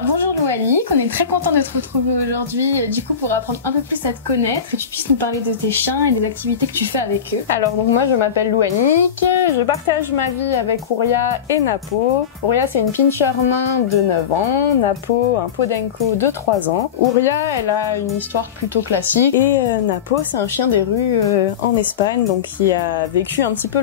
Alors bonjour Louanique, on est très content de te retrouver aujourd'hui du coup pour apprendre un peu plus à te connaître et tu puisses nous parler de tes chiens et des activités que tu fais avec eux. Alors donc moi je m'appelle Louanique, je partage ma vie avec Ouria et Napo. Ouria c'est une pinscher nain de 9 ans, Napo un podenco de 3 ans. Ouria elle a une histoire plutôt classique et Napo c'est un chien des rues en Espagne, donc qui a vécu un petit peu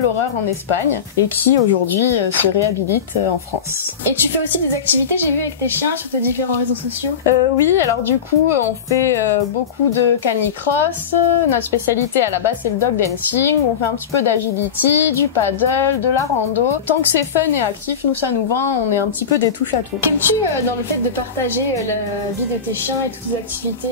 l'horreur en Espagne et qui aujourd'hui se réhabilite en France. Et tu fais aussi des activités, j'ai vu avec tes chiens sur tes différents réseaux sociaux. Oui, alors du coup on fait beaucoup de canicross, notre spécialité à la base c'est le dog dancing, on fait un petit peu d'agility, du paddle, de la rando. Tant que c'est fun et actif, nous ça nous va, on est un petit peu des touches à tout. Qu'aimes-tu dans le fait de partager la vie de tes chiens et toutes les activités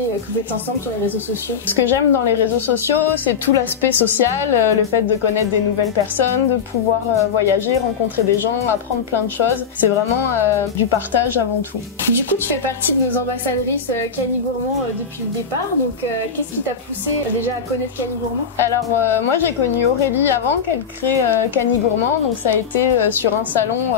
que vous faites ensemble sur les réseaux sociaux? Ce que j'aime dans les réseaux sociaux, c'est tout l'aspect social, le fait de connaître des nouvelles personnes, de pouvoir voyager, rencontrer des gens, apprendre plein de choses. C'est vraiment du partage avant tout. Du coup, tu fais partie de nos ambassadrices Cani Gourmand depuis le départ, donc qu'est-ce qui t'a poussé déjà à connaître Cani Gourmand? Alors moi j'ai connu Aurélie avant qu'elle crée Cani Gourmand, donc ça a été sur un salon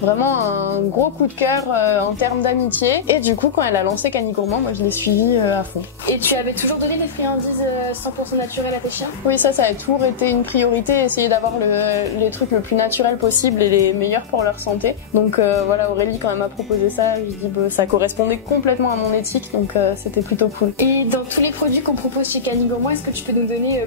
vraiment un gros coup de cœur en termes d'amitié, et du coup quand elle a lancé Cani Gourmand, moi je l'ai suivie à fond. Et tu avais toujours donné des friandises 100% naturelles à tes chiens? Oui, ça a toujours été une priorité, essayer d'avoir les trucs le plus naturels possible et les meilleurs pour leur santé. Donc voilà, Aurélie quand elle m'a proposé ça, je dis ça correspondait complètement à mon éthique, donc c'était plutôt cool. Et dans tous les produits qu'on propose chez Cani Gourmand, est-ce que tu peux nous donner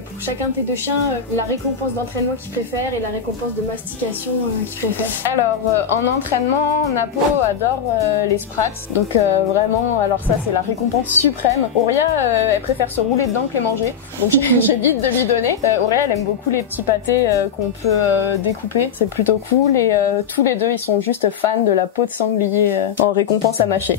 pour chacun de tes deux chiens la récompense d'entraînement qu'ils préfèrent et la récompense de mastication qu'ils préfèrent? Alors en entraînement, Napo adore les sprats, donc vraiment, alors ça c'est la récompense suprême. Auria elle préfère se rouler dedans que les manger, donc j'évite de lui donner. Auria elle aime beaucoup les petits pâtés qu'on peut découper, c'est plutôt cool, et tous les deux ils sont juste fans de la peau de sanglier en récompense à mâcher.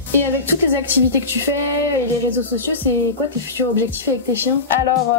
Et avec toutes les activités que tu fais et les réseaux sociaux, c'est quoi tes futurs objectifs avec tes chiens? Alors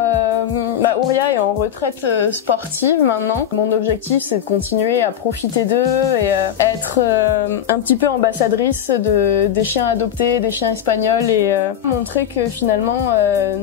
Ouria est en retraite sportive maintenant. Mon objectif c'est de continuer à profiter d'eux et être un petit peu ambassadrice des chiens adoptés, des chiens espagnols, et montrer que finalement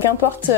qu'importe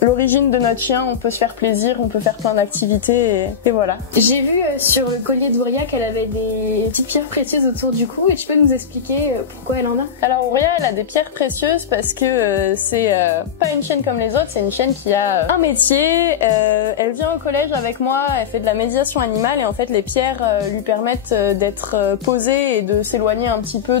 l'origine de notre chien, on peut se faire plaisir, on peut faire plein d'activités, et voilà. J'ai vu sur le collier d'Ouria qu'elle avait des petites pierres précieuses autour du cou, et tu peux nous expliquer pourquoi elle en a? Alors Ouria elle a des pierres précieuses parce que c'est pas une chienne comme les autres, c'est une chienne qui a un métier, elle vient au collège avec moi, elle fait de la médiation animale, et en fait les pierres lui permettent d'être posée et de s'éloigner un petit peu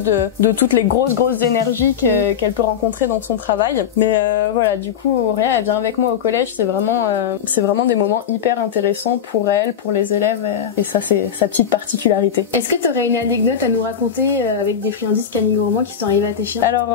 de toutes les grosses énergies qu'elle peut rencontrer dans son travail. Mais voilà, du coup Ouria elle vient avec moi au collège, c'est vraiment des moments hyper intéressants pour elle, pour les élèves, et ça c'est sa petite particularité. Est-ce que tu aurais une anecdote à nous raconter avec des friandises Cani Gourmand qui sont arrivées à tes chiens? Alors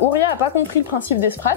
Ouria a pas compris le principe des sprats,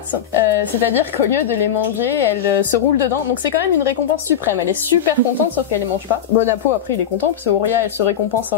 c'est-à-dire qu'au lieu de les manger, elle se roule dedans, donc c'est quand même une récompense suprême, elle est super contente sauf qu'elle les mange pas. Bon, Napo après il est content parce que Ouria elle se récompense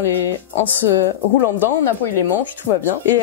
en se roulant dedans, Napo il les mange, tout va bien. Et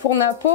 pour Napo,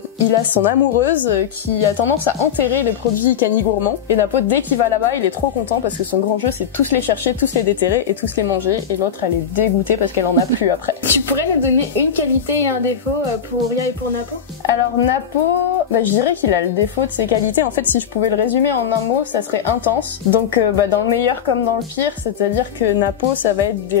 il a son amoureuse qui a tendance à enterrer les produits Cani Gourmand, et Napo dès qu'il va là-bas il est trop content parce que son grand jeu c'est tous les chercher, tous les déterrer et tous les manger, et l'autre elle est dégoûtée parce qu'elle en a plus après. Tu pourrais nous donner une qualité et un défaut pour Ouria et pour Napo? Alors Napo, je dirais qu'il a le défaut de ses qualités. En fait, si je pouvais le résumer en un mot, ça serait intense. Donc dans le meilleur comme dans le pire, c'est-à-dire que Napo, ça va être des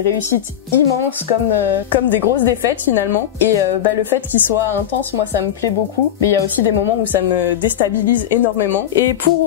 réussites immenses comme des grosses défaites finalement. Et le fait qu'il soit intense, moi ça me plaît beaucoup. Mais il y a aussi des moments où ça me déstabilise énormément. Et pour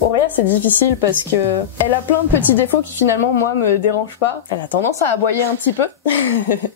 Ouria c'est difficile parce que elle a plein de petits défauts qui finalement moi me dérangent pas. Elle a tendance à aboyer un petit peu.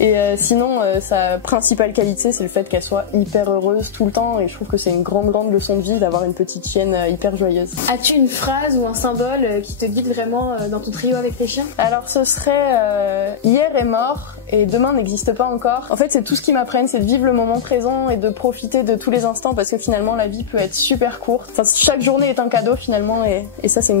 Et sinon sa principale qualité c'est le fait qu'elle soit hyper heureuse tout le temps, et je trouve que c'est une grande leçon de vie d'avoir une petite chienne hyper joyeuse. As-tu une phrase ou un symbole qui te guide vraiment dans ton trio avec tes chiens? Alors ce serait hier est mort et demain n'existe pas encore. En fait c'est tout ce qu'ils m'apprennent, c'est de vivre le moment présent et de profiter de tous les instants, parce que finalement la vie peut être super courte. Enfin, chaque journée est un cadeau finalement, et ça c'est une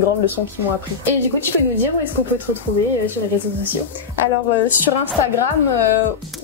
grande leçon qu'ils m'ont appris. Et du coup tu peux nous dire où est-ce qu'on peut te retrouver sur les réseaux sociaux? Alors sur Instagram,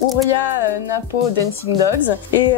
Ouria Napo Dancing Dogs, et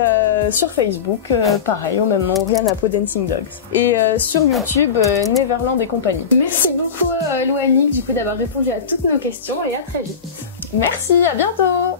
sur Facebook pareil au même nom, Ouria Napo Dancing Dogs, et sur YouTube Neverland et compagnie. Merci beaucoup Louanique du coup d'avoir répondu à toutes nos questions, et à très vite. Merci, à bientôt.